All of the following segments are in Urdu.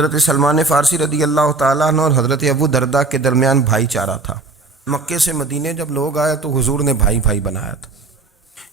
حضرت سلمان فارسی رضی اللہ تعالیٰ عنہ اور حضرت ابو دردہ کے درمیان بھائی چارہ تھا۔ مکے سے مدینے جب لوگ آئے تو حضور نے بھائی بھائی بنایا تھا۔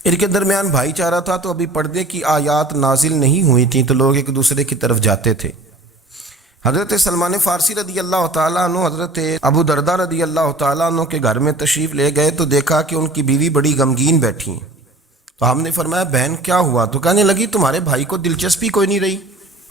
ان کے درمیان بھائی چارہ تھا تو ابھی پردے کی آیات نازل نہیں ہوئی تھیں تو لوگ ایک دوسرے کی طرف جاتے تھے۔ حضرت سلمان فارسی رضی اللہ تعالیٰ عنہ حضرت ابو دردہ رضی اللہ تعالیٰ عنہ کے گھر میں تشریف لے گئے تو دیکھا کہ ان کی بیوی بڑی غمگین بیٹھی ہیں۔ تو ہم نے فرمایا بہن کیا ہوا؟ تو کہنے لگی تمہارے بھائی کو دلچسپی کوئی نہیں رہی،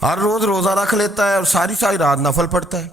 ہر روز روزہ رکھ لیتا ہے اور ساری رات نفل پڑھتا ہے۔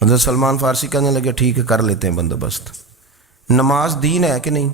حضرت سلمان فارسی کہنے لگے ٹھیک ہے کر لیتے ہیں بندوبست۔ نماز دین ہے کہ نہیں؟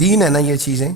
دین ہے نا یہ چیزیں۔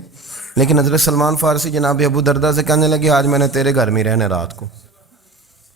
لیکن حضرت سلمان فارسی جناب ابو دردہ سے کہنے لگے آج میں نے تیرے گھر میں رہنا رات کو،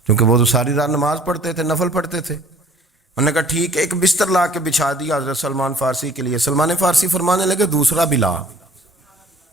کیونکہ وہ تو ساری رات نماز پڑھتے تھے، نفل پڑھتے تھے۔ انہوں نے کہا ٹھیک ہے، ایک بستر لا کے بچھا دیا حضرت سلمان فارسی کے لیے۔ سلمان فارسی فرمانے لگے دوسرا بھی لا۔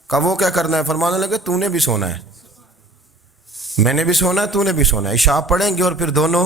کہا وہ کیا کرنا ہے؟ فرمانے لگے تو نے بھی سونا ہے، میں نے بھی سونا ہے، تو نے بھی سونا ہے، عشاء پڑھیں گے اور پھر دونوں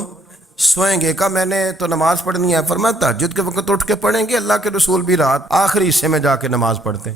سوئیں گے۔ کہا میں نے تو نماز پڑھنی ہے۔ فرمایا تہجد کے وقت اٹھ کے پڑھیں گے، اللہ کے رسول بھی رات آخری حصے میں جا کے نماز پڑھتے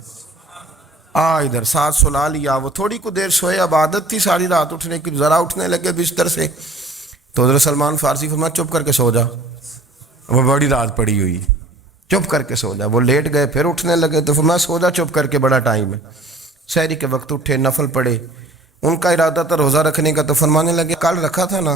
ادھر ساتھ سلا لیا۔ وہ تھوڑی کو دیر سوئے، اب عادت تھی ساری رات اٹھنے کی، ذرا اٹھنے لگے بستر سے تو حضرت سلمان فارسی فرمایا چپ کر کے سو جا، وہ بڑی رات پڑی ہوئی، چپ کر کے سو جا۔ وہ لیٹ گئے، پھر اٹھنے لگے تو فرمایا سو جا چپ کر کے، بڑا ٹائم ہے۔ سحری کے وقت اٹھے، نفل پڑھے۔ ان کا ارادہ تھا روزہ رکھنے کا تو فرمانے لگے کل رکھا تھا نا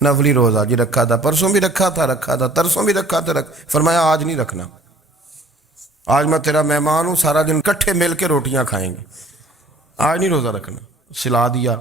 نفلی روزہ؟ جی رکھا تھا۔ پرسوں بھی رکھا تھا، ترسوں بھی رکھا تھا۔ فرمایا آج نہیں رکھنا، آج میں تیرا مہمان ہوں، سارا دن کٹھے مل کے روٹیاں کھائیں گے، آج نہیں روزہ رکھنا۔ سلا دیا۔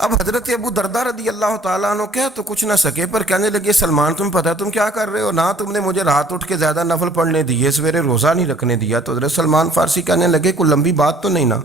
اب حضرت ابو دردہ رضی اللہ تعالیٰ عنہ کہہ تو کچھ نہ سکے، پر کہنے لگے سلمان تم پتہ تم کیا کر رہے ہو؟ نہ تم نے مجھے رات اٹھ کے زیادہ نفل پڑھنے دیے، سویرے روزہ نہیں رکھنے دیا۔ تو حضرت سلمان فارسی کہنے لگے کوئی لمبی بات تو نہیں نا،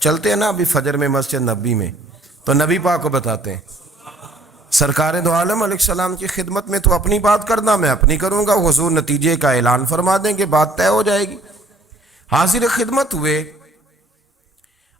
چلتے ہیں نا ابھی فجر میں مسجد نبی میں تو نبی پاک کو بتاتے ہیں۔ سرکار دو عالم علیہ السلام کی خدمت میں تو اپنی بات کرنا، میں اپنی کروں گا، حضور نتیجے کا اعلان فرما دیں گے، بات طے ہو جائے گی۔ حاضر خدمت ہوئے،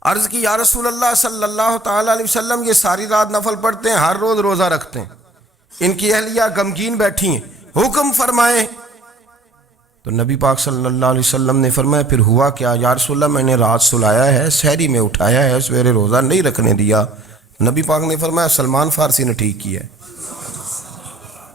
عرض کی یا رسول اللہ صلی اللہ تعالیٰ علیہ وسلم یہ ساری رات نفل پڑھتے ہیں، ہر روز روزہ رکھتے ہیں، ان کی اہلیہ غمگین بیٹھی ہیں، حکم فرمائیں۔ تو نبی پاک صلی اللہ علیہ وسلم نے فرمایا پھر ہوا کیا؟ یا رسول اللہ میں نے رات سلایا ہے، سحری میں اٹھایا ہے، سویرے روزہ نہیں رکھنے دیا۔ نبی پاک نے فرمایا سلمان فارسی نے ٹھیک کیا ہے،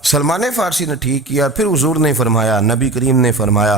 سلمان فارسی نے ٹھیک کیا۔ پھر حضور نے فرمایا، نبی کریم نے فرمایا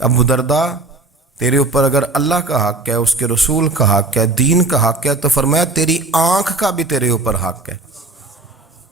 ابو دردہ تیرے اوپر اگر اللہ کا حق ہے، اس کے رسول کا حق ہے، دین کا حق ہے، تو فرمایا تیری آنکھ کا بھی تیرے اوپر حق ہے،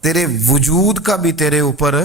تیرے وجود کا بھی تیرے اوپر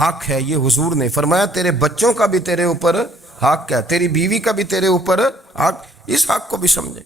حق ہے۔ یہ حضور نے فرمایا تیرے بچوں کا بھی تیرے اوپر حق ہے، تیری بیوی کا بھی تیرے اوپر حق۔ اس حق کو بھی سمجھے،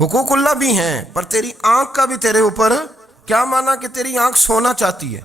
حقوق اللہ بھی ہیں، پر تیری آنکھ کا بھی تیرے اوپر کیا مانا کہ تیری آنکھ سونا چاہتی ہے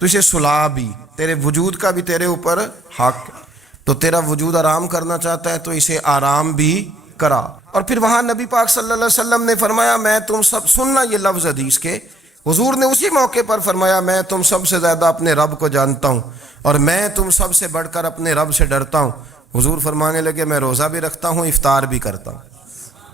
تو اسے سلا بھی، تیرے وجود کا بھی تیرے اوپر حق ہے، تو تیرا وجود آرام کرنا چاہتا ہے تو اسے آرام بھی کرا۔ اور پھر وہاں نبی پاک صلی اللہ علیہ وسلم نے فرمایا میں تم سب، سننا یہ لفظ حدیث کے، حضور نے اسی موقع پر فرمایا میں تم سب سے زیادہ اپنے رب کو جانتا ہوں اور میں تم سب سے بڑھ کر اپنے رب سے ڈرتا ہوں۔ حضور فرمانے لگے میں روزہ بھی رکھتا ہوں، افطار بھی کرتا ہوں،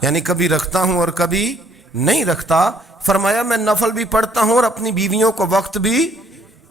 یعنی کبھی رکھتا ہوں اور کبھی نہیں رکھتا۔ فرمایا میں نفل بھی پڑھتا ہوں اور اپنی بیویوں کو وقت بھی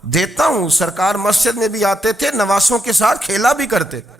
دیتا ہوں۔ سرکار مسجد میں بھی آتے تھے، نواسوں کے ساتھ کھیلا بھی کرتے تھے،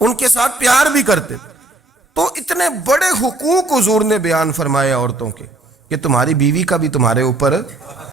ان کے ساتھ پیار بھی کرتے تھے۔ تو اتنے بڑے حقوق حضور نے بیان فرمائے عورتوں کے کہ تمہاری بیوی کا بھی تمہارے اوپر